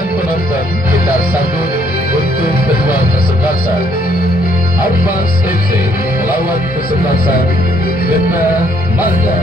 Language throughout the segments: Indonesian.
Penonton, kita sambut untuk kedua kesebelasan. Harpas FC melawan kesebelasan Getah Mangga.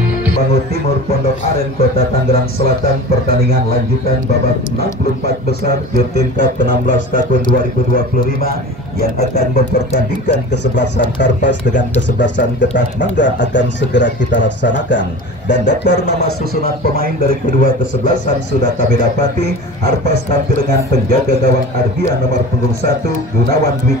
Bangun Timur Pondok Aren Kota Tangerang Selatan. Pertandingan lanjutan babak 64 besar Jutim Cup 16 tahun 2025 yang akan mempertandingkan kesebelasan Harpas dengan kesebelasan Getah Mangga akan segera kita laksanakan. Dan daftar nama susunan pemain dari kedua kesebelasan sudah kami dapati. Harpas tampil dengan penjaga gawang Ardia nomor punggung 1, Gunawan Dwi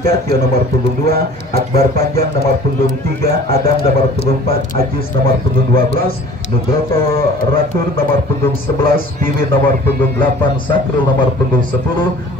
Cahyo nomor punggung 2, Akbar Panjang nomor punggung 3, Adam nomor punggung 4, Ajis nomor punggung 12, Nugroho Ratur nomor punggung 11, Piwi nomor punggung 8, Sakrul nomor punggung 10,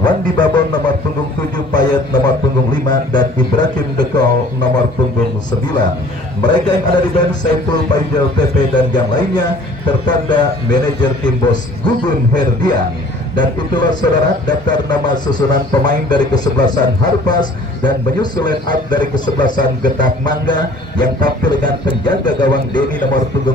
Wandi Babon nomor punggung 7, Payet nomor punggung 5, dan Ibrahim Dekol nomor punggung 9. Mereka yang ada di band Saiful Paijal PP dan yang lainnya tertanda manajer tim bos Gugun Herdian. Dan itulah saudara daftar nama susunan pemain dari kesebelasan Harpas dan menyusul line up dari kesebelasan Getah Mangga yang tampil dengan penjaga gawang Denny nomor punggung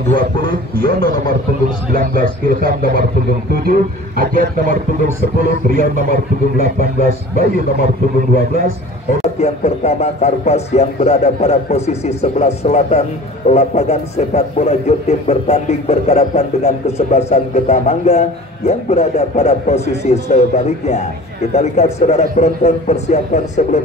20, Yono nomor punggung 19, Ilham nomor punggung 7, Ajat nomor punggung 10, Brian nomor punggung 18, Bayu nomor punggung 12. Obat yang pertama Harpas yang berada pada posisi sebelah selatan lapangan sepak bola Jutim bertanding berhadapan dengan kesebelasan Getah Mangga yang berada pada posisi sebaliknya. Kita lihat saudara penonton, persiapan sebelum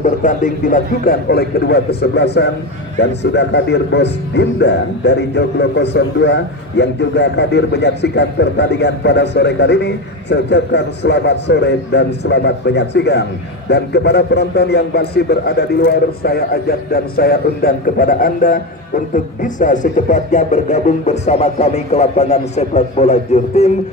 bertanding dilakukan oleh kedua kesebelasan dan sudah hadir bos Dinda dari Joglo 02 yang juga hadir menyaksikan pertandingan pada sore kali ini. Saya ucapkan selamat sore dan selamat menyaksikan. Dan kepada penonton yang masih berada di luar, saya ajak dan saya undang kepada Anda untuk bisa secepatnya bergabung bersama kami ke lapangan sepak bola Jutim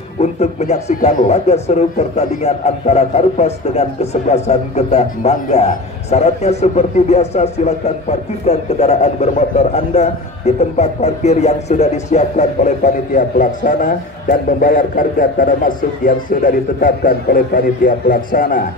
untuk menyaksikan laga seru pertandingan antara Harpas dengan kesebelasan Getah Mangga. Syaratnya seperti biasa, silakan parkirkan kendaraan bermotor Anda di tempat parkir yang sudah disiapkan oleh panitia pelaksana dan membayar harga tanda masuk yang sudah ditetapkan oleh panitia pelaksana.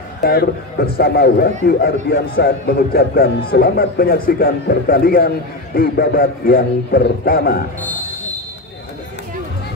Bersama Wahyu Ardiansah mengucapkan selamat menyaksikan pertandingan di babak yang pertama.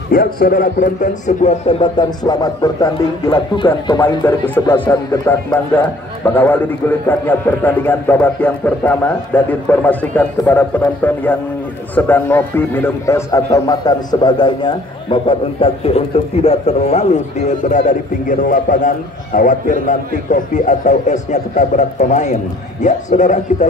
Ya saudara penonton, sebuah tembakan selamat bertanding dilakukan pemain dari kesebelasan Getah Mangga mengawali digulirkannya pertandingan babak yang pertama, dan diinformasikan kepada penonton yang sedang ngopi, minum es atau makan sebagainya, mohon untuk tidak terlalu berada di pinggir lapangan, khawatir nanti kopi atau esnya ketabrak pemain. Ya saudara, kita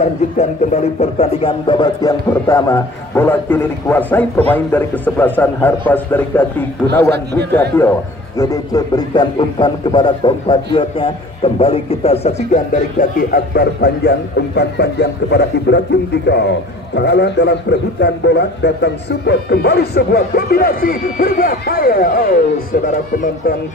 lanjutkan kembali pertandingan babak yang pertama. Bola kini dikuasai pemain dari kesebelasan Harpas dari kaki Gunawan Dwi Cahyo. GDC berikan umpan kepada kompatriotnya. Kembali kita saksikan dari kaki Akbar Panjang, umpan panjang kepada Ibrahim Dikau. Kalah dalam perebutan bola, datang support kembali sebuah kombinasi berbahaya. Oh saudara penonton,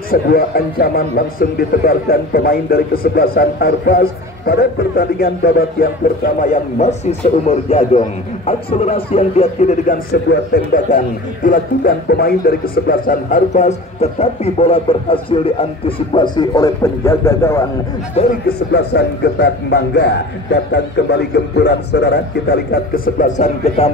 sebuah ancaman langsung ditebarkan pemain dari kesebelasan Harpas pada pertandingan babak yang pertama yang masih seumur jagung. Akselerasi yang diakhiri dengan sebuah tembakan dilakukan pemain dari kesebelasan Harpas, tetapi bola berhasil diantisipasi oleh penjaga gawang dari kesebelasan Getat Mangga. Datang kembali gempuran saudara, kita lihat kesebelasan Getat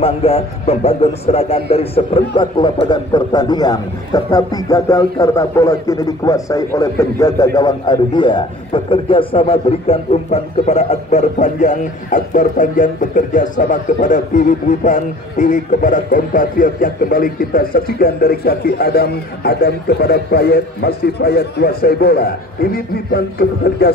Mangga membangun serangan dari seperempat lapangan pertandingan, tetapi gagal karena bola kini dikuasai oleh penjaga gawang Ardia. Bekerja sama berikan umpan kepada Akbar Panjang. Akbar Panjang bekerja sama kepada Tiwi Dwipan. Tiwi kepada compatriot yang kembali kita saksikan dari kaki Adam. Adam kepada Payet, masih Payet kuasai bola. Tiwi Dwipan bekerja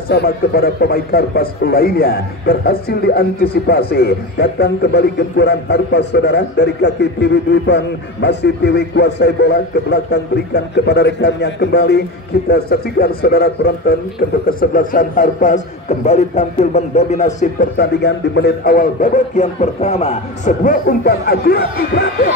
sama kepada pemain Karpas lainnya, berhasil diantisipasi. Datang kembali gempuran Harpas saudara dari kaki Tiwi Dwipan. Masih Tiwi kuasai bola ke belakang berikan kepada rekannya kembali. Kita saksikan saudara penonton, untuk kesebelasan Harpas kembali tampil mendominasi pertandingan di menit awal babak yang pertama. Sebuah umpan akurat Ibrahim.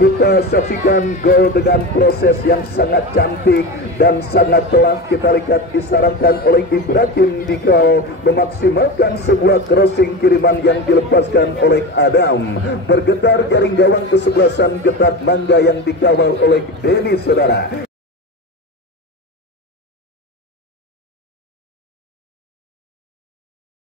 Kita saksikan gol dengan proses yang sangat cantik dan sangat telah kita lihat disarankan oleh Ibrahim Dikau, memaksimalkan sebuah crossing kiriman yang dilepaskan oleh Adam. Bergetar jaring gawang kesebelasan Getat Mangga yang dikawal oleh Denny saudara.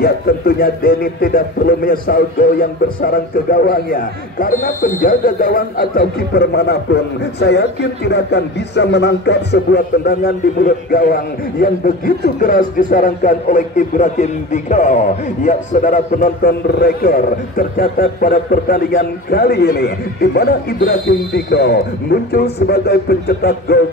Ya tentunya Denny tidak perlu menyesal gol yang bersarang ke gawangnya, karena penjaga gawang atau kiper manapun saya yakin tidak akan bisa menangkap sebuah tendangan di mulut gawang yang begitu keras disarankan oleh Ibrahim Dikau. Ya saudara penonton, rekor tercatat pada pertandingan kali ini di mana Ibrahim Dikau muncul sebagai pencetak gol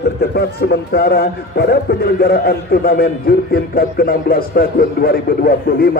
tercepat sementara pada penyelenggaraan turnamen Jurtin Cup ke-16 tahun 2025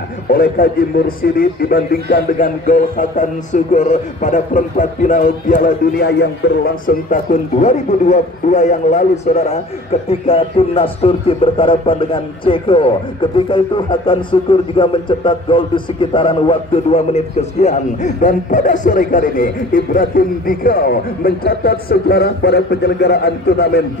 oleh Haji Mursidi, dibandingkan dengan gol Hakan Syukur pada perempat final Piala Dunia yang berlangsung tahun 2022 yang lalu saudara, ketika timnas Turki berhadapan dengan Ceko. Ketika itu Hakan Syukur juga mencetak gol di sekitaran waktu 2 menit kesekian. Dan pada sore kali ini Ibrahim Dikau mencatat sejarah pada penyelenggaraan turnamen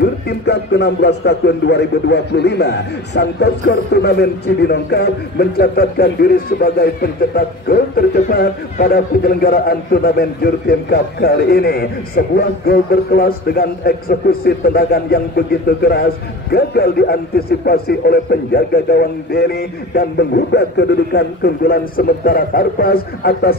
Jurtin Cup ke-16 tahun 2025. Sang top skor turnamen Cibinong Cup mencatatkan diri sebagai pencetak gol tercepat pada penyelenggaraan turnamen Jurtin Cup kali ini. Sebuah gol berkelas dengan eksekusi tendangan yang begitu keras, gagal diantisipasi oleh penjaga gawang Denny dan mengubah kedudukan keunggulan sementara Harpas atas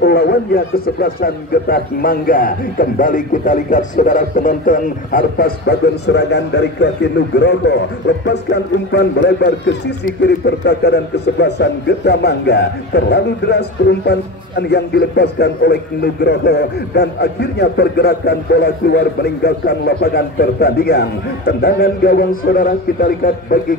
lawannya kesebelasan Getat Mangga. Kembali kita lihat saudara penonton, Harpas bangun serangan dari kaki Nugroho, lepaskan umpan melebar ke sisi kiri pertahanan kesebelasan Getat Mangga. Terlalu deras umpan yang dilepaskan oleh Nugroho dan akhirnya pergerakan bola keluar meninggalkan lapangan pertandingan. Tendangan gawang saudara kita lihat bagi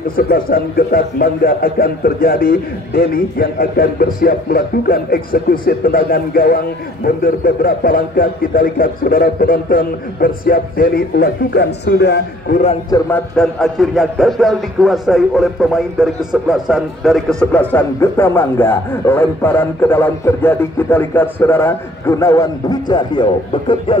kesebelasan Getat Mangga akan terjadi. Denny yang akan bersiap melakukan eksekusi tendangan gawang, mundur beberapa langkah. Kita lihat saudara penonton, bersiap Denny lakukan sudah kurang cermat dan akhirnya gagal dikuasai oleh pemain dari kesebelasan Getat Mangga. Lemparan ke dalam terjadi, kita lihat saudara, Gunawan Dwi Cahyo bekerja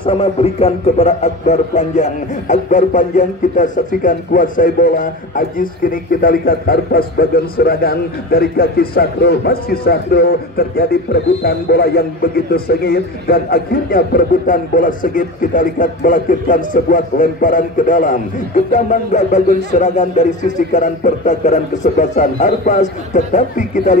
sama berikan kepada Akbar Panjang. Akbar Panjang kita saksikan kuasai bola. Ajis kini kita lihat Harpas bagian serangan dari kaki Sahrul, masih Sahrul, terjadi perebutan bola yang begitu sengit dan akhirnya perebutan bola sengit kita lihat melakukan sebuah lemparan ke dalam. Getat Mangga bagian serangan dari sisi kanan pertahanan kesebelasan Harpas, tetapi kita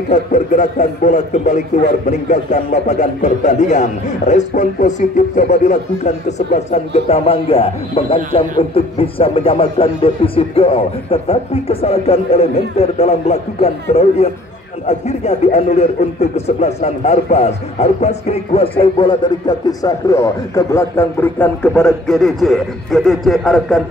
lihat pergerakan bola kembali keluar meninggalkan lapangan pertandingan. Respon positif coba dilakukan kesebelasan Getat Mangga, mengancam untuk bisa menyamakan defisit gol, tetapi kesalahan elementer dalam melakukan throw-in akhirnya dianulir untuk kesebelasan Harpas. Harpas kini kuasai bola dari kaki Sakro, ke belakang berikan kepada GDC. GDC arahkan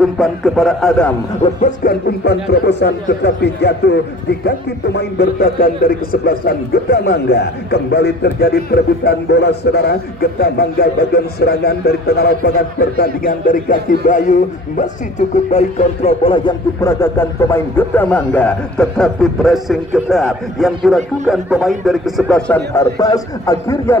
umpan kepada Adam, lepaskan umpan terobosan tetapi jatuh di kaki pemain bertahan dari kesebelasan Getat Mangga. Kembali terjadi perebutan bola saudara. Getat Mangga bagian serangan dari tengah lapangan pertandingan dari kaki Bayu, masih cukup baik kontrol bola yang diperagakan pemain Getat Mangga, tetapi pressing ketat yang yang dilakukan pemain dari kesebelasan Harpas akhirnya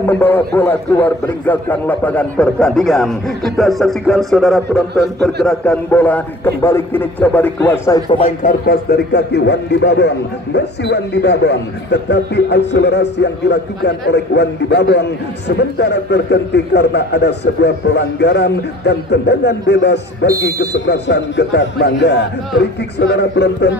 membawa bola keluar meninggalkan lapangan pertandingan. Kita saksikan saudara penonton pergerakan bola kembali kini coba dikuasai pemain Harpas dari kaki Wandi Babon. Masih Wandi Babon, tetapi akselerasi yang dilakukan oleh Wandi Babon sementara terhenti karena ada sebuah pelanggaran dan tendangan bebas bagi kesebelasan Getak Mangga. Free kick saudara penonton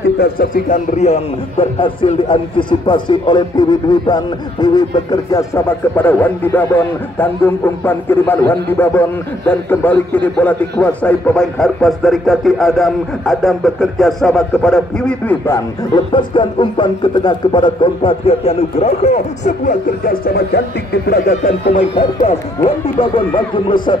kita saksikan Rion berhasil diantisipasi oleh Piwi Dwipan. Piwi bekerja sama kepada Wandi Babon, tanggung umpan kiriman Wandi Babon dan kembali kini bola dikuasai pemain Harpas dari kaki Adam. Adam bekerja sama kepada Piwi Dwipan, lepaskan umpan ke tengah kepada kompatriotnya Nugroho. Sebuah kerjasama cantik diperagakan pemain Harpas. Wandi Babon maju melesat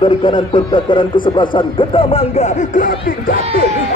dari kanan pertahanan kesebelasan Getak Mangga. Kreatif.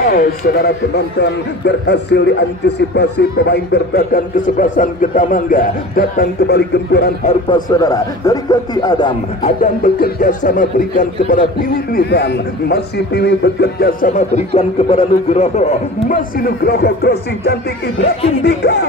Oh, saudara penonton, berhasil diantisipasi pemain bertahan kesebelasan Getak Mangga. Datang kembali gempuran Harpas saudara dari kaki Adam. Adam bekerja sama berikan kepada Piwi Dwipan. Masih Piwi bekerja sama berikan kepada Nugroho. Masih Nugroho crossing cantik Ibrahim Dika.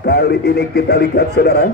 Kali ini kita lihat saudara,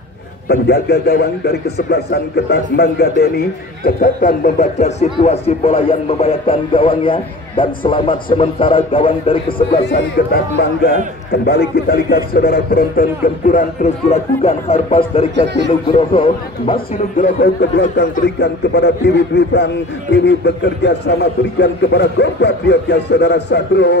penjaga gawang dari kesebelasan Getak Mangga Denny cekatan membaca situasi bola yang membahayakan gawangnya dan selamat sementara gawang dari kesebelasan Getak Mangga. Kembali kita lihat saudara penonton, gempuran terus dilakukan Harpas dari kaki Nugroho. Masih Nugroho ke belakang berikan kepada Piwi Dwipan. Piwi bekerja sama berikan kepada kompatriotnya saudara Sakro.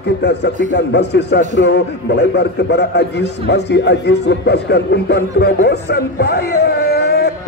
Kita saksikan masih Sakro melebar kepada Ajis. Masih Ajis lepaskan umpan terobosan Payet.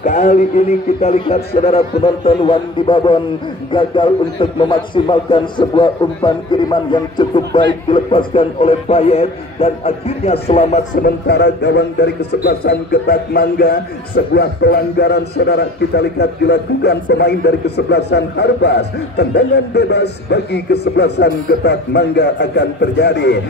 Kali ini kita lihat saudara penonton, Wandi Babon gagal untuk memaksimalkan sebuah umpan kiriman yang cukup baik dilepaskan oleh Payet dan akhirnya selamat sementara gawang dari kesebelasan Getak Mangga. Sebuah pelanggaran saudara kita lihat dilakukan pemain dari kesebelasan Harpas. Tendangan bebas bagi kesebelasan Getak Mangga akan terjadi.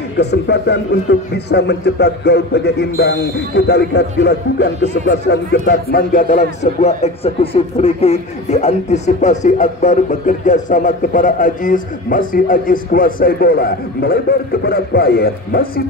Kesempatan untuk bisa mencetak gol penyeimbang kita lihat dilakukan kesebelasan Getak Mangga dalam sebuah eksekusi free kick. Diantisipasi Akbar bekerja sama kepada Ajis. Masih Ajis kuasai bola melebar kepada Payet. Masih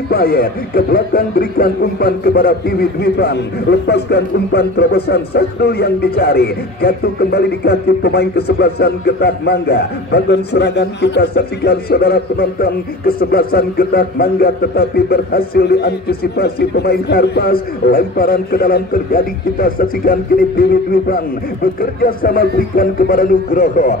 Payet ke belakang berikan umpan kepada Piwi Dwipan. Lepaskan umpan terobosan Sakro yang dicari. Jatuh kembali di kaki pemain kesebelasan Getak Mangga. Bangun serangan kita saksikan saudara penonton, kesebelasan Getak Mangga tetapi berhasil diantisipasi pemain Harpas. Lemparan ke dalam terjadi. Kita saksikan kini Piwi Dwipan bekerja sama berikan kepada Nugroho.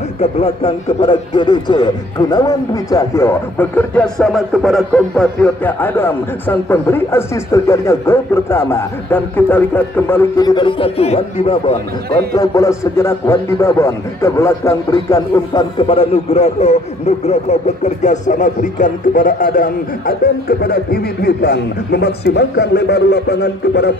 Ke belakang kepada GDC. Gunawan Dwi Cahyo bekerja sama kepada kompatriotnya Adam. Sang pemberi asis terjadinya gol pertama. Dan kita lihat kembali kini dari kaki Wandi Babon. Kontrol bola sejenak Wandi Babon. Ke belakang berikan umpan kepada Nugroho. Nugroho bekerja sama berikan kepada Adam. Adam kepada Piwi Dwipan. Memaksimalkan lebar lapangan kepada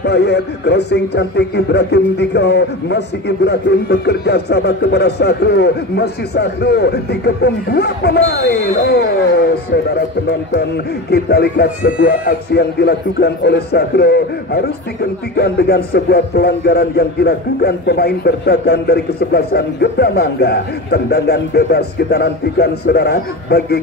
Payet. Crossing cantik Ibrahim Dika. Masih Ibrahim bekerja sama kepada Sakro. Masih Sakro dikepung dua pemain. Oh saudara penonton, kita lihat sebuah aksi yang dilakukan oleh Sakro harus dihentikan dengan sebuah pelanggaran yang dilakukan pemain bertahan dari kesebelasan Getak Mangga. Tendangan bebas kita nantikan saudara bagi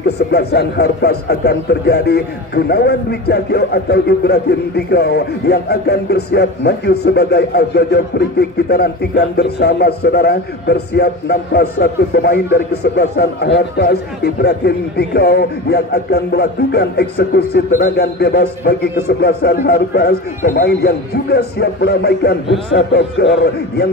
kesebelasan Harpas akan terjadi. Gunawan Dwi Cahyo atau Ibrahim Dika yang akan bersiap maju sebagai Algojo. Free kick kita nantikan bersama saudara. Bersiap nampak satu pemain dari kesebelasan Harpas, Ibrahim Dika, yang akan melakukan eksekusi tendangan bebas bagi kesebelasan Harpas. Pemain yang juga siap meramaikan bursa top skor yang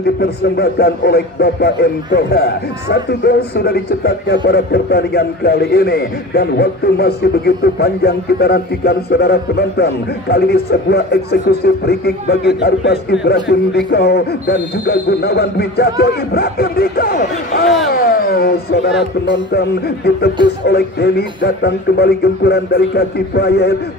dipersembahkan oleh Bapak M. Toha. Satu gol sudah dicetaknya pada pertandingan kali ini dan waktu masih begitu panjang kita nantikan saudara penonton. Kali ini sebuah eksekusi free kick bagi Harpas, Ibrahim Dika, dan juga Gunawan Dwi Cahyo. Ibrahim Dika, oh saudara penonton, ditebus oleh Denny. Datang kembali gempuran dari kaki Payet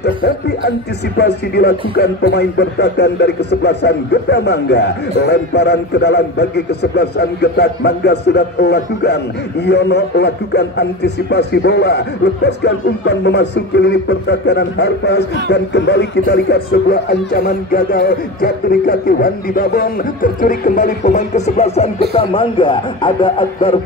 tetapi antisipasi dilakukan pemain bertahan dari kesebelasan Getak Mangga. Lemparan ke dalam bagi kesebelasan Getak Mangga sudah lakukan. Yono lakukan antisipasi bola, lepaskan umpan memasuki lini pertahanan Harpas dan kembali kita lihat sebuah ancaman gagal. Jatuh di kaki Wandi Babon. Tercuri kembali pemain kesebelasan Getak Mangga. Ada Akbar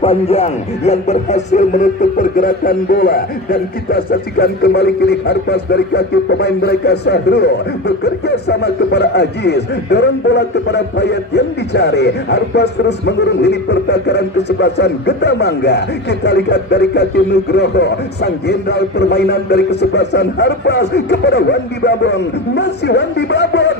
Panji panjang yang berhasil menutup pergerakan bola, dan kita saksikan kembali kini Harpas dari kaki pemain mereka Sahrul bekerja sama kepada Aziz, dorong bola kepada Payet yang dicari. Harpas terus mengurung lini pertahanan kesebelasan Geta Mangga. Kita lihat dari kaki Nugroho, sang jenderal permainan dari kesebelasan Harpas kepada Wandi Babon, masih Wandi Babon,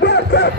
bakat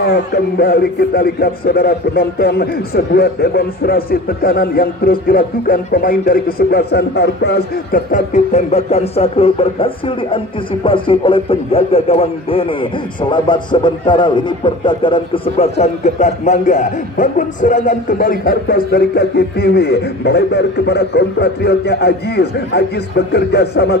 kembali kita lihat saudara penonton, sebuah demonstrasi tekanan yang terus dilakukan pemain dari kesebelasan Harpas, tetapi tembakan Sahrul berhasil diantisipasi oleh penjaga gawang Dene. Selamat sementara lini pertahanan kesebelasan Geta Mangga. Bangun serangan kembali Harpas dari kaki Piwi, melebar kepada kompatriotnya Aziz. Aziz bekerja sama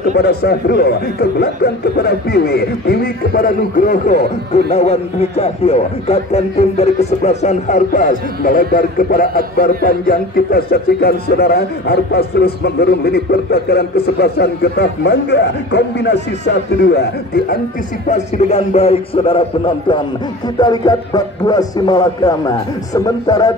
kepada Sahrul, ke belakang kepada Piwi, Piwi kepada Nugroho, Gunawan Dwi Cahyo, kapten tim dari kesebelasan Harpas, melebar kepada Akbar Panjang. Kita saksikan saudara, Harpas terus mengurung lini pertahanan kesebelasan Geta Mangga. Kombinasi 1-2 diantisipasi dengan baik saudara penonton. Kita lihat bak 2 Simalakama sementara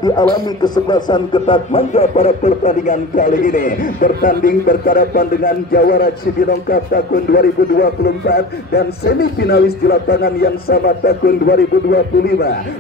dialami kesebelasan Geta Mangga pada pertandingan kali ini. Bertanding berhadapan dengan jawara Cibinong Cup tahun 2024 dan semifinalis di lapangan yang sama tahun 2025.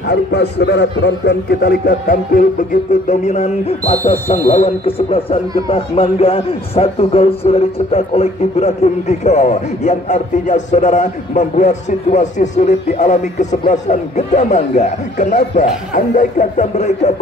Harpas saudara penonton kita lihat tampil begitu dominan atas sang lawan kesebelasan Geta Mangga. 1 gol sudah dicetak oleh Ibrahim Diko, yang artinya saudara membuat situasi sulit dialami kesebelasan Geta Mangga. Kenapa? Andai kata mereka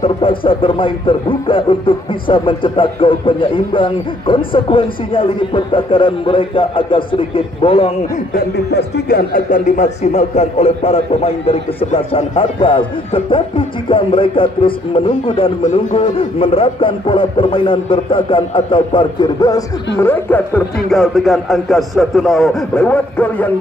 terpaksa bermain terbuka untuk bisa mencetak gol penyeimbang, konsekuensinya lini pertahanan mereka agak sedikit bolong dan dipastikan akan dimaksimalkan oleh para pemain dari kesebelasan Harpas. Tetapi jika mereka terus menunggu dan menunggu, menerapkan pola permainan bertahan atau parkir bus, mereka tertinggal dengan angka 1-0 lewat gol yang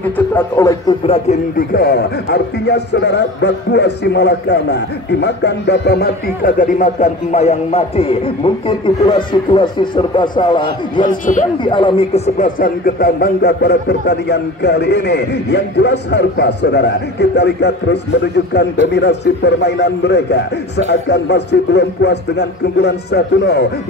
dicetak oleh Ibrahim Dika. Artinya saudara, bak 2 Simalakama dimakan bapak mati kagak dimakan emak yang mati. Mungkin itulah situasi serba salah yang sedang dialami kesebelasan Geta Mangga pada pertandingan kali ini. Yang jelas Harpas saudara, kita lihat terus menunjukkan dominasi permainan mereka, seakan masih belum puas dengan keunggulan 1-0.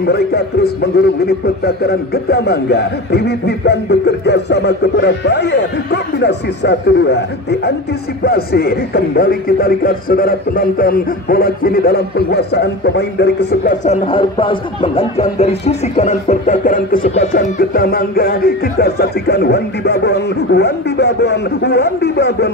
Mereka terus mengurung lini pertahanan Geta Mangga. Piwi-piwitan bekerja sama kepada Payet, kombinasi 1-2 diantisipasi. Kembali kita lihat saudara penonton, bola kini dalam penguasaan pemain dari kesebelasan Harpas, mengancam dari sisi kanan pertahanan kesebelasan Geta Mangga. Kita saksikan Wandi Babon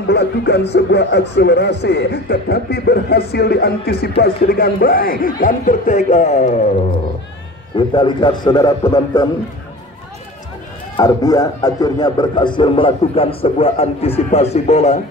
melakukan sebuah akselerasi, tetapi berhasil diantisipasi dengan baik dan kita lihat saudara penonton, Arbia akhirnya berhasil melakukan sebuah antisipasi bola,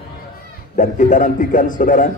dan kita nantikan saudara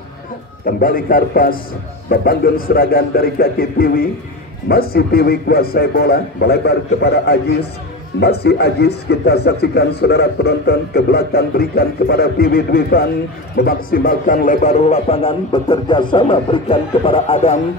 kembali Harpas membangun serangan dari kaki Piwi. Masih Piwi kuasai bola, melebar kepada Aziz. Masih Aziz, kita saksikan saudara penonton, ke belakang berikan kepada Piwi Dwivan, memaksimalkan lebar lapangan, bekerja sama berikan kepada Adam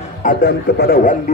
kepada Wandi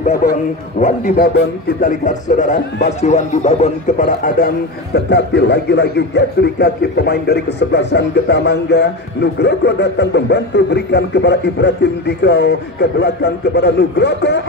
Babon, kita lihat saudara, masih Wandi Babon kepada Adam, tetapi lagi-lagi jatuh di kaki pemain dari kesebelasan Geta Mangga. Nugroho datang membantu, berikan kepada Ibrahim Diko, ke belakang kepada Nugroho.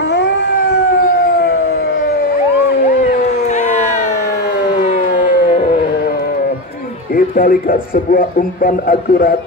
Kita lihat sebuah umpan akurat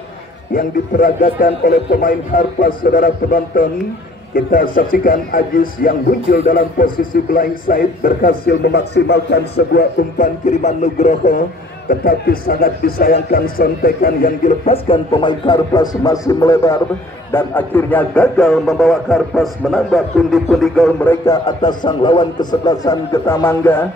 yang diperagakan oleh pemain Harpas saudara penonton. Kita saksikan Aziz yang muncul dalam posisi blindside berhasil memaksimalkan sebuah umpan kiriman Nugroho, tetapi sangat disayangkan sontekan yang dilepaskan pemain Harpas masih melebar dan akhirnya gagal membawa Harpas menambah pundi-pundi gol mereka atas sang lawan kesebelasan Geta Mangga,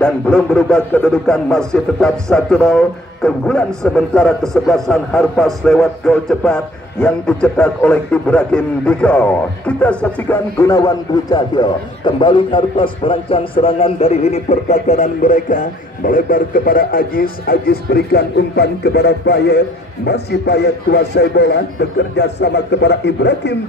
dan belum berubah kedudukan, masih tetap 1-0. Keunggulan sementara kesebelasan Harpas lewat gol cepat yang dicetak oleh Ibrahim Diko. Kita saksikan Gunawan Dwi Cahyo. Kembali Harpas merancang serangan dari lini pertahanan mereka, melebar kepada Aziz. Aziz berikan umpan kepada Payet. Masih Payet kuasai bola, bekerja sama kepada Ibrahim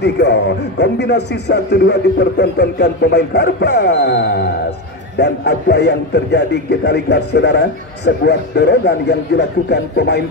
Diko. Kombinasi 1-2 dipertontonkan pemain Harpas. Dan apa yang terjadi kita lihat saudara, sebuah dorongan yang dilakukan pemain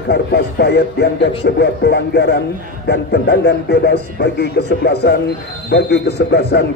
Karpas Payet dianggap sebuah pelanggaran dan tendangan bebas bagi kesebelasan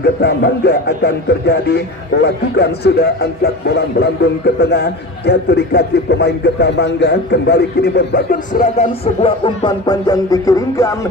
Geta Mangga akan terjadi. Lakukan sudah, angkat bola melambung ke tengah, jatuh di kaki pemain Geta Mangga, kembali kini membangun serangan, sebuah umpan panjang dikirimkan.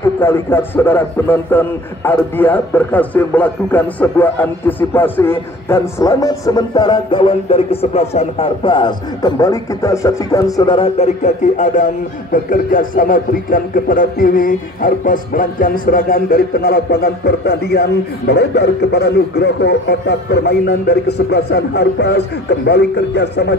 Kita lihat saudara penonton, Arbia berhasil melakukan sebuah antisipasi dan selamat sementara gawang dari kesebelasan Harpas. Kembali kita saksikan saudara, dari kaki Adam bekerja sama berikan kepada Tiwi. Harpas melancang serangan dari tengah lapangan pertandingan, melebar kepada Nugroho. Otak permainan dari kesebelasan Harpas, kembali kerja sama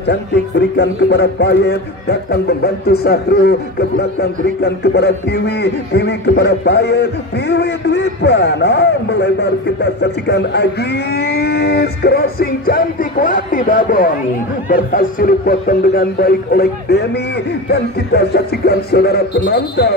cantik berikan kepada Payet, datang membantu Sahrul, ke belakang berikan kepada Tiwi kepada Payet, Tiwi Dwipan, melebar kita saksikan Agis, crossing cantik Wandi Babon, berhasil dipotong dengan baik oleh Demi, dan kita saksikan saudara penonton,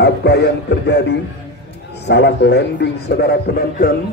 apa yang terjadi. Salah landing saudara penonton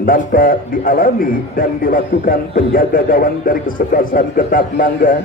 nampak dialami dan dilakukan penjaga gawang dari kesebelasan Geta Mangga,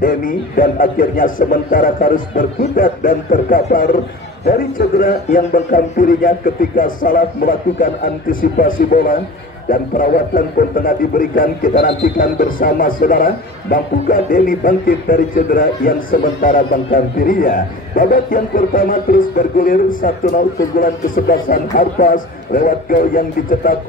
Demi, dan akhirnya sementara harus berkutat dan terkapar dari cedera yang menghampirinya ketika salah melakukan antisipasi bola. Dan perawatan pun tengah diberikan. Kita nantikan bersama saudara, mampukah Demi bangkit dari cedera yang sementara menghampirinya. Babak yang pertama terus bergulir 1-0 keunggulan kesebelasan Harpas lewat gol yang dicetak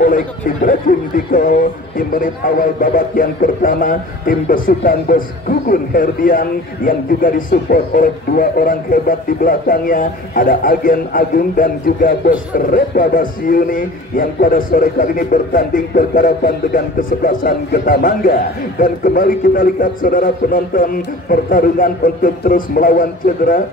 oleh Ibrahim Diko di menit awal babak yang pertama. Tim besutan Bos Gugun Herdian yang juga disupport oleh dua orang hebat di belakangnya, ada Agen Agung dan juga Bos Repa Basyuni yang pada sore kali ini bertanding berhadapan dengan kesebelasan Geta Mangga. Dan kembali kita lihat saudara penonton, pertarungan untuk terus melawan cedera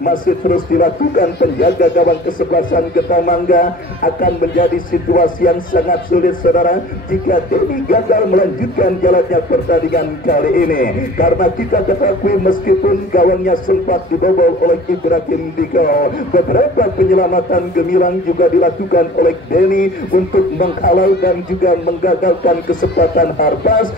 masih terus dilakukan penjaga gawang kesebelasan Geta Mangga. Akan menjadi situasi yang sangat sulit saudara jika Demi gagal melanjutkan jalannya pertandingan kali ini, karena kita ketahui meskipun gawangnya sempat dibobol oleh Ibrahim Diko, beberapa penyelamatan gemilang juga dilakukan oleh Deni untuk menghalau dan juga menggagalkan kesempatan Harpas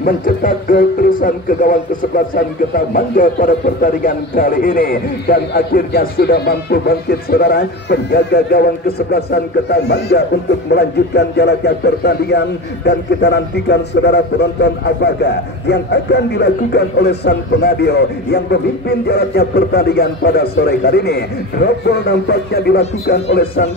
mencetak gol terusan ke gawang kesebelasan Geta Mangga pada pertandingan kali ini. Dan akhirnya sudah mampu bangkit saudara penjaga gawang kesebelasan Geta Mangga untuk melanjutkan jalannya pertandingan. Dan kita nantikan saudara penonton apakah yang akan dilakukan oleh sang pengadil yang memimpin jalannya pertandingan pada sore hari ini. Drop ball nampaknya dilakukan oleh sang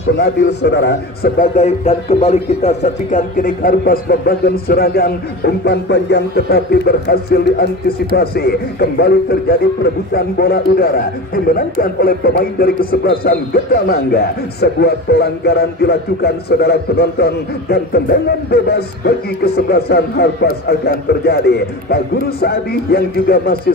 pengadil saudara sebagai, dan kembali kita saksikan kini Harpas membangun serangan, umpan panjang tetapi berhasil diantisipasi. Kembali terjadi perebutan bola udara dimenangkan oleh pemain dari kesebelasan Geta Mangga. Sebuah pelanggaran dilakukan saudara penonton dan tendangan bebas bagi kesebelasan Harpas akan terjadi. Pak Guru Saadi yang juga masih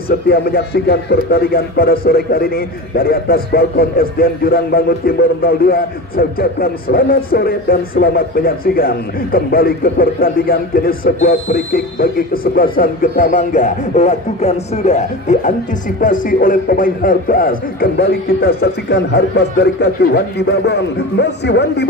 setia menyaksikan pertandingan pada sore kali ini dari atas balkon SDN Jurang Mangun Timur 02, saya ucapkan selamat sore dan selamat menyaksikan. Kembali ke pertandingan, kini sebuah free kick bagi kesebelasan Geta Mangga lakukan sudah diantisipasi oleh pemain Harpas. Kembali kita saksikan Harpas dari kaki Wandi Babon, masih Wandi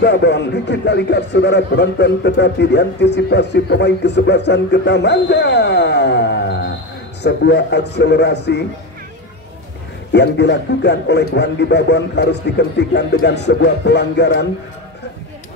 Babon. Kita lihat saudara penonton, tetapi diantisipasi pemain kesebelasan Geta Mangga. Sebuah akselerasi yang dilakukan oleh Wandi Babon harus dihentikan dengan sebuah pelanggaran,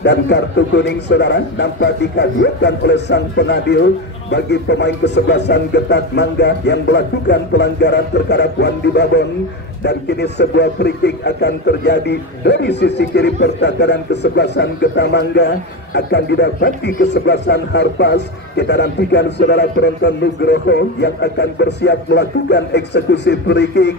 dan kartu kuning saudara nampak dikadiakan oleh sang pengadil bagi pemain kesebelasan Geta Mangga yang melakukan pelanggaran terhadap Wandi Babon. Dan kini sebuah free kick akan terjadi dari sisi kiri pertahanan kesebelasan Geta Mangga, akan didapati kesebelasan Harpas. Kita nantikan saudara penonton Nugroho yang akan bersiap melakukan eksekusi free kick.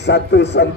1-6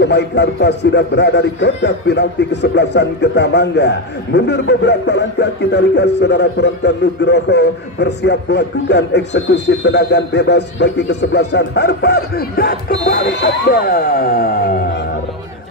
pemain Harpas sudah berada di kotak penalti kesebelasan Geta Mangga. Mundur beberapa langkah, kita lihat saudara penonton Nugroho bersiap melakukan eksekusi tendangan bebas bagi kesebelasan Harpas, dan kembali Akbar.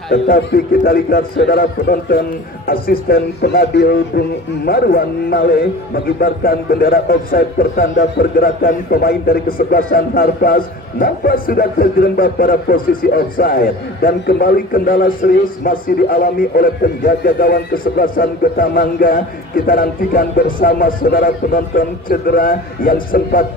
Tetapi kita lihat saudara penonton, asisten pengadil Bung Marwan Male mengibarkan bendera offside pertanda pergerakan pemain dari kesebelasan Harpas nampak sudah terjerembab pada posisi offside, dan kembali kendala serius masih dialami oleh penjaga gawang kesebelasan Geta Mangga. Kita nantikan bersama saudara penonton cedera yang sempat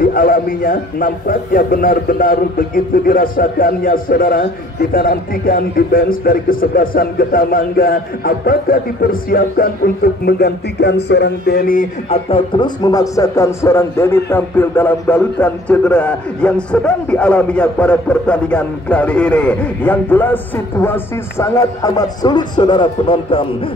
dialaminya nampaknya benar-benar begitu dirasakannya saudara. Kita nantikan di bench dari kesebelasan Geta Mangga apakah dipersiapkan untuk menggantikan seorang Denny atau terus memaksakan seorang Denny tampil dalam balutan cedera yang sedang dialaminya pada pertandingan kali ini. Yang jelas situasi sangat amat sulit saudara penonton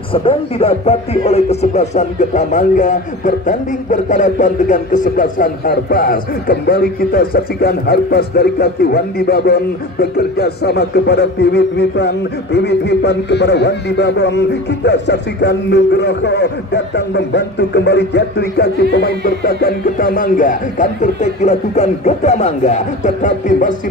sedang didapati oleh kesebelasan Geta Mangga bertanding berhadapan dengan kesebelasan Harpas. Kembali kita saksikan Harpas dari kaki Wandi Babon bekerja sama kepada Piwit Wipan kepada Wandi Babon. Kita saksikan Nugroho datang membantu kembali jatuh kaki pemain bertahan Geta Mangga. Counter attack dilakukan Geta Mangga tetapi masih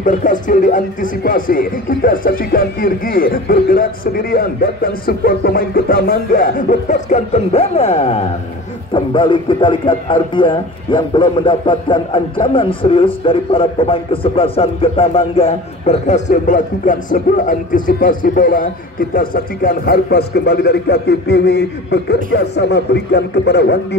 berhasil diantisipasi. Kita saksikan Irgi bergerak sendirian datang support pemain Geta Mangga lepaskan tendangan. Kembali kita lihat Arbia yang belum mendapatkan ancaman serius dari para pemain kesebelasan Geta Mangga berhasil melakukan sebuah antisipasi bola. Kita saksikan Harpas kembali dari kaki Piwi bekerja sama berikan kepada Wandi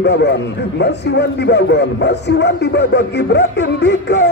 Babon. Masih Wandi Babon Ibrahim Dika.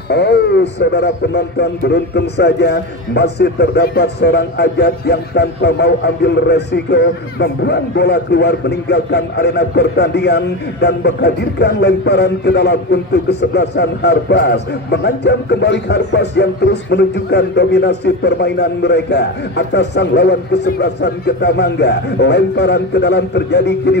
Oh saudara penonton, beruntung saja masih terdapat seorang Ajat yang tanpa mau ambil resiko membuang bola keluar meninggalkan arena pertandingan dan menghadirkan lemparan ke dalam untuk kesebelasan Harpas. Mengancam kembali Harpas yang terus menunjukkan dominasi permainan mereka atas sang lawan kesebelasan Geta Mangga. Lemparan ke dalam terjadi, kini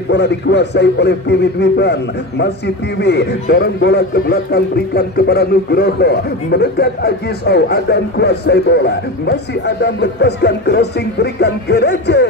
bola dikuasai oleh Piwi Dwipan. Masih Piwi dorong bola ke belakang berikan kepada Nugroho mendekat Ajis. Adam kuasai bola, masih Adam lepaskan crossing berikan Gereje.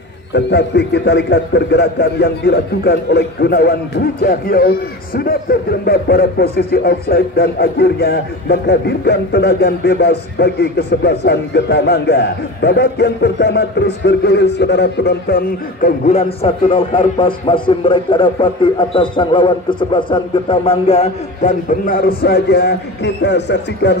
Tetapi kita lihat pergerakan yang dilakukan oleh Gunawan Dwi Cahyo sudah terjerembab pada posisi offside dan akhirnya menghadirkan tendangan bebas bagi kesebelasan Geta Mangga. Babak yang pertama terus bergulir saudara penonton. Keunggulan 1-0 Harpas masih mereka dapati atas sang lawan kesebelasan Geta Mangga, dan benar saja kita saksikan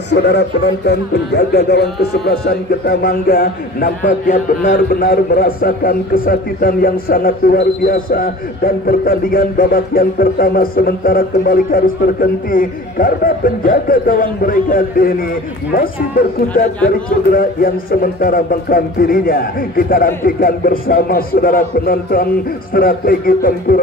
saudara penonton penjaga gawang kesebelasan Geta Mangga nampaknya benar-benar merasakan kesakitan yang sangat luar biasa, dan pertandingan babak yang pertama sementara kembali harus terhenti karena penjaga gawang mereka Denny masih berkutat dari cedera yang sementara menghampirinya. Kita nantikan bersama saudara penonton strategi tempur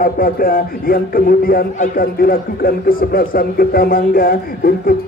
apakah yang kemudian akan dilakukan kesebelasan Geta Mangga untuk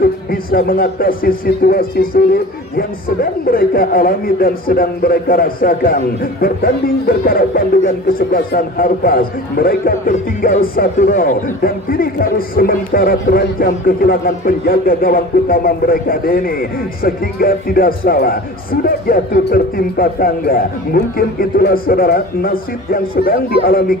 bisa mengatasi situasi sulit yang sedang mereka alami dan sedang mereka rasakan. Bertanding berhadapan dengan kesebelasan Harpas, mereka tertinggal 1-0 dan kini harus sementara terancam kehilangan penjaga gawang utama mereka Denny, sehingga tidak salah sudah jatuh tertimpa tangga. Mungkin itulah saudara nasib yang sedang dialami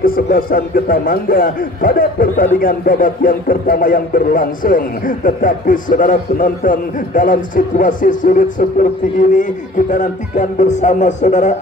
kesebelasan Geta Mangga pada pertandingan babak yang pertama yang berlangsung. Tetapi saudara penonton, dalam situasi sulit seperti ini kita nantikan bersama saudara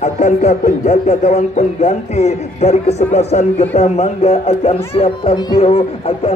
akankah penjaga gawang pengganti dari kesebelasan Geta Mangga akan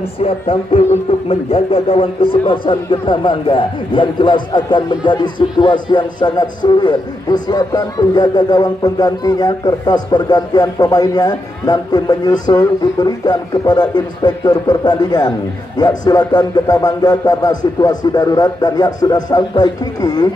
siap tampil untuk menjaga gawang kesebelasan Geta Mangga. Yang jelas akan menjadi situasi yang sangat sulit. Disiapkan penjaga gawang penggantinya, kertas pergantian pemainnya nanti menyusul diberikan kepada inspektur pertandingan. Ya silakan Geta Mangga karena situasi darurat, dan ya sudah sampai Kiki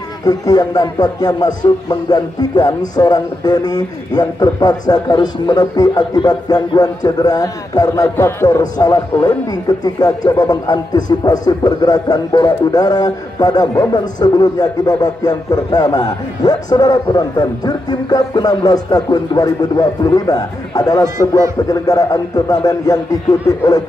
yang nampaknya masuk menggantikan seorang Denny yang terpaksa harus menepi akibat gangguan cedera karena faktor salah landing ketika coba mengantisipasi pergerakan bola udara pada momen sebelumnya di babak yang pertama. Ya saudara penonton, Jurtim Cup ke-16 tahun 2025 adalah sebuah penyelenggaraan turnamen yang diikuti oleh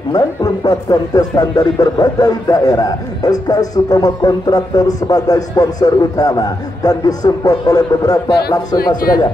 64 kontestan dari berbagai daerah. SK Sutomo Kontraktor sebagai sponsor utama dan disupport oleh beberapa langsung masuk aja.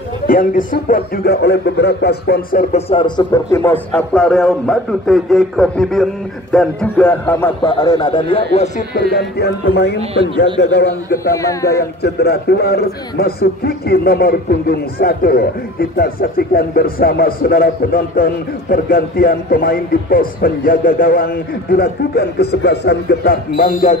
yang disupport juga oleh beberapa sponsor besar seperti Mos Apparel, Madu TJ, Coffee Bean, dan juga Hamapa Arena. Dan ya, wasit pergantian pemain penjaga gawang Geta Mangga yang cedera keluar, masuk Kiki nomor punggung 1. Kita saksikan bersama saudara penonton pergantian pemain di pos penjaga gawang dilakukan kesebelasan Geta Mangga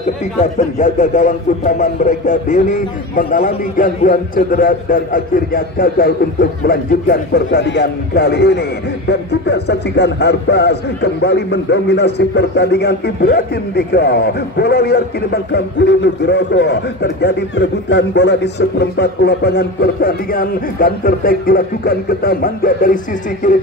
ketika penjaga gawang utama mereka Denny mengalami gangguan cedera dan akhirnya gagal untuk melanjutkan pertandingan kali ini. Dan kita saksikan Harpas kembali mendominasi pertandingan. Ibrahim Diko, bola liar kini menghampiri Nugroho, terjadi perebutan bola di seperempat lapangan pertandingan. Counter attack dilakukan Geta Mangga dari sisi kiri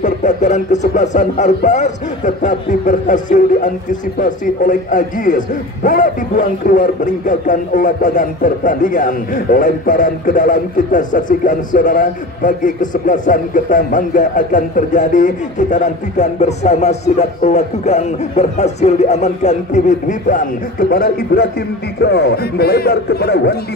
pertahanan kesebelasan Harpas, tetapi berhasil diantisipasi oleh Aziz. Bola dibuang keluar meninggalkan lapangan pertandingan. Lemparan ke dalam kita saksikan saudara bagi kesebelasan Geta Mangga akan terjadi. Kita nantikan bersama sudah lakukan, berhasil diamankan Tiwi Dwipan kepada Ibrahim Diko, melebar kepada Wandi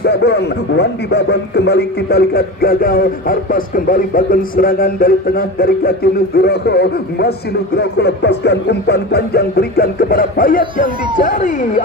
Babon. Wandi Babon kembali kita lihat gagal. Harpas kembali bangun serangan dari tengah dari kaki Nugroho. Masih Nugroho lepaskan umpan panjang berikan kepada Payat yang dicari.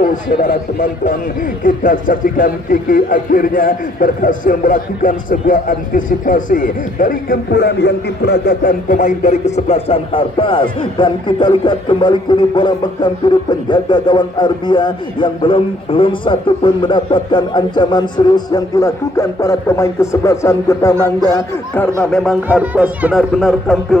Saudara penonton, kita saksikan Kiki akhirnya berhasil melakukan sebuah antisipasi dari gempuran yang diperagakan pemain dari kesebelasan Harpas. Dan kita lihat kembali kini bola menghampiri penjaga gawang Arbia yang belum satu pun mendapatkan ancaman serius yang dilakukan para pemain kesebelasan Geta Mangga, karena memang Harpas benar-benar tampil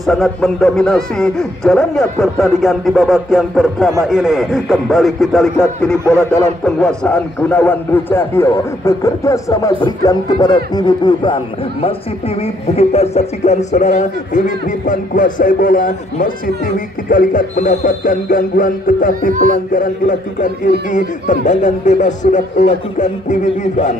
sangat mendominasi jalannya pertandingan di babak yang pertama ini. Kembali kita lihat kini bola dalam penguasaan Gunawan Dwi Cahyo, bekerja sama berikan kepada Tiwi Dwipan. Masih Tiwi kita saksikan saudara, Tiwi Dwipan kuasai bola. Masih Tiwi kita lihat mendapatkan gangguan, tetapi pelanggaran dilakukan Irgi. Tendangan bebas sudah dilakukan Tiwi Dwipan.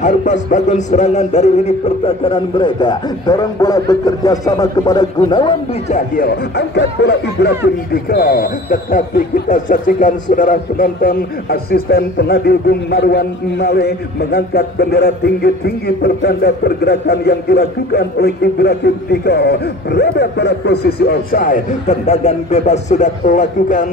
Harpas bangun serangan dari lini pertahanan mereka, dorong bola bekerja sama kepada Gunawan Dwi Cahyo, angkat bola Ibrahim Diko, tetapi kita saksikan saudara penonton, asisten pengadil Bung Marwan Male mengangkat bendera tinggi-tinggi pertanda pergerakan yang dilakukan oleh Ibrahim Diko berada pada posisi offside. Tendangan bebas sudah dilakukan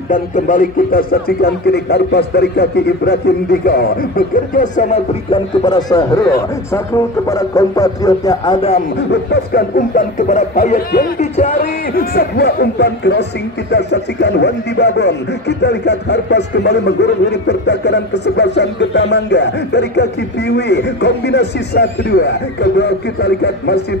dan kembali kita saksikan kini Harpas dari kaki Ibrahim Diko bekerja sama berikan kepada Sahrul kepada kompatriotnya Adam, lepaskan umpan kepada Payet yang dicari, sebuah umpan crossing kita saksikan Wandi Babon. Kita lihat Harpas kembali menggoreng lini pertahanan kesebelasan Geta Mangga dari kaki Piwi, kombinasi 1-2 kedua kita lihat masih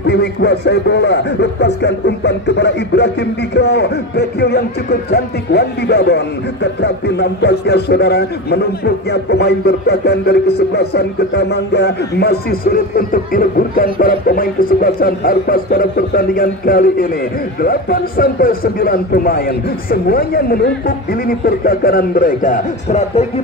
Piwi kuasai bola, lepaskan umpan kepada Ibrahim Diko, bekil yang cukup cantik Wandi Babon, tetapi nampaknya saudara menumpuknya pemain bertahan dari kesebelasan Geta Mangga masih sulit untuk dileburkan para pemain kesebelasan Harpas pada pertandingan kali ini. 8-9 pemain semuanya menumpuk di lini pertahanan mereka. Strategi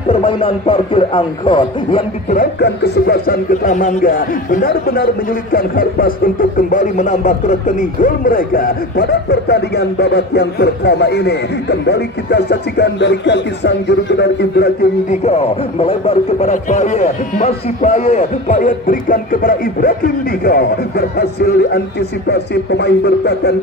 permainan parkir angkot yang diterapkan kesebelasan Geta Mangga benar-benar menyulitkan Harpas untuk kembali menambah rekening gol mereka pada pertandingan babak yang pertama ini. Kembali kita saksikan dari kaki sang juru benar Ibrahim Diko, melebar kepada Payet, masih Payet berikan kepada Ibrahim Diko, berhasil diantisipasi pemain bertahan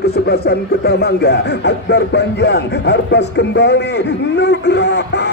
kesebelasan Geta Mangga. Akbar panjang, Harpas kembali, Nugroho.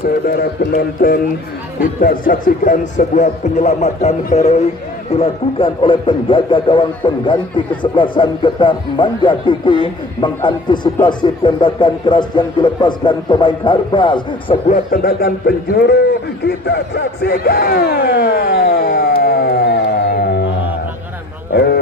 Saudara penonton, kita saksikan sebuah penyelamatan heroik dilakukan oleh penjaga gawang pengganti kesebelasan Geta Mangga Kiki, mengantisipasi tembakan keras yang dilepaskan pemain Harpas. Sebuah tendangan penjuru kita saksikan.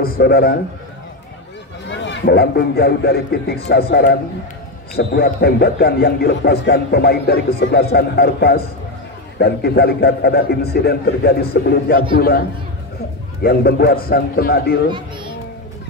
Saudara, melambung jauh dari titik sasaran, sebuah tembakan yang dilepaskan pemain dari kesebelasan Harpas. Dan kita lihat ada insiden terjadi sebelumnya pula yang membuat sang pengadil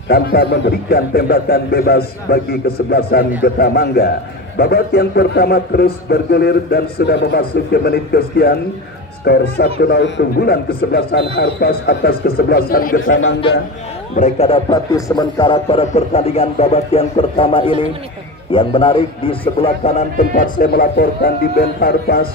tanpa memberikan tembakan bebas bagi kesebelasan Geta Mangga. Babak yang pertama terus bergulir dan sudah memasuki menit kesekian. Skor 1-0 keunggulan kesebelasan Harpas atas kesebelasan Geta Mangga mereka dapati sementara pada pertandingan babak yang pertama ini. Yang menarik di sebelah kanan tempat saya melaporkan di band Harpas,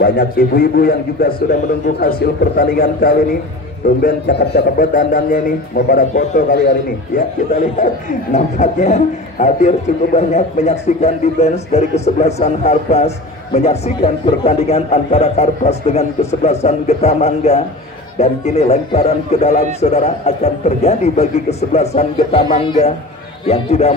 Banyak ibu-ibu yang juga sudah menunggu hasil pertandingan kali ini. Tumben cakep-cakep banget dandannya nih, mau pada foto kali hari ini. Ya, kita lihat nampaknya hadir cukup banyak menyaksikan defense dari kesebelasan Harpas, menyaksikan pertandingan antara Harpas dengan kesebelasan Getamangga. Dan kini lemparan ke dalam saudara akan terjadi bagi kesebelasan Getamangga, yang tidak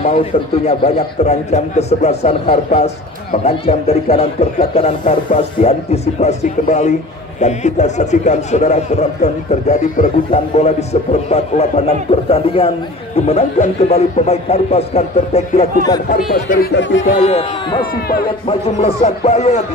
mau tentunya banyak terancam kesebelasan Harpas, mengancam dari kanan pertahanan Harpas, diantisipasi kembali. Dan kita saksikan saudara penonton terjadi perebutan bola di seperempat lapangan pertandingan, dimenangkan kembali pemain Harpas. Counter attack dilakukan Harpas dari kaki Payet, masih Payet maju melesat, Payet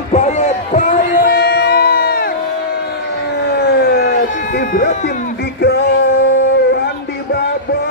Ibrahim Diko, Andi Babo.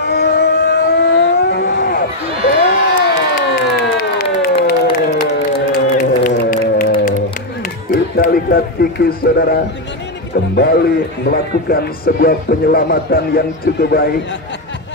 Kita lihat Kiki saudara kembali melakukan sebuah penyelamatan yang cukup baik,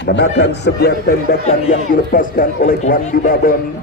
menahan sebuah tembakan yang dilepaskan oleh Wandi Babon,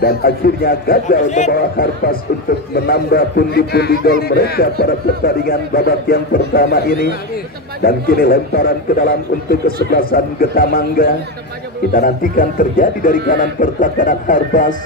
dan akhirnya gagal membawa Harpas untuk menambah pundi-pundi gol mereka pada pertandingan babak yang pertama ini. Dan kini lemparan ke dalam untuk kesebelasan Getamangga. Kita nantikan terjadi dari kanan pertahanan Harpas,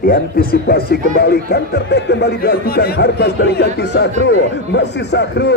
diantisipasi kembali, counter attack kembali dilakukan Harpas dari kaki Sakro, masih Sakro.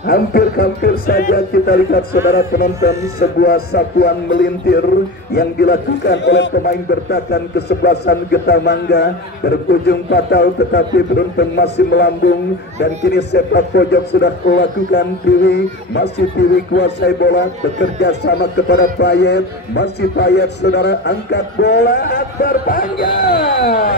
Hampir saja kita lihat saudara penonton sebuah sapuan melintir yang dilakukan oleh pemain bertahan kesebelasan Getamangga berujung fatal, tetapi beruntung masih melambung. Dan kini sepak pojok sudah melakukan Piwi, masih Piwi kuasai bola, bekerja sama kepada Payet, masih Payet saudara, angkat bola terpanjang.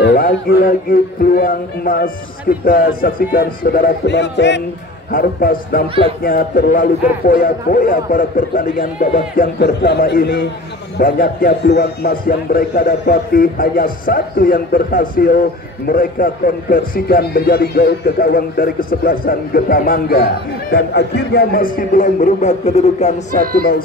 Lagi-lagi peluang emas kita saksikan saudara penonton. Harpas nampaknya terlalu berpoya-poya pada pertandingan babak yang pertama ini. Banyaknya peluang emas yang mereka dapati, hanya satu yang berhasil mereka konversikan menjadi gol ke gawang dari kesebelasan Getamangga. Dan akhirnya masih belum berubah kedudukan 1-0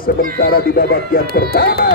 sementara di babak yang pertama.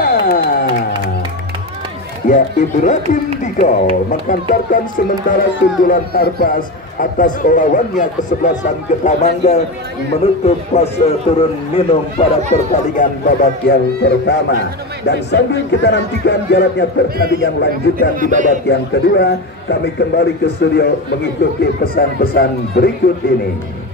Ya, Ibrahim Diko mengantarkan sementara keunggulan Harpas atas lawannya kesebelasan Getamangga, menutup fase turun minum pada pertandingan babak yang pertama. Dan sambil kita nantikan jalannya pertandingan lanjutan di babak yang kedua, kami kembali ke studio mengikuti pesan-pesan berikut ini.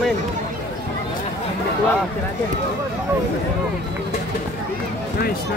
Main. Nice.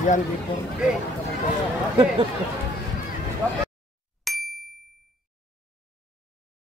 Sian gitu.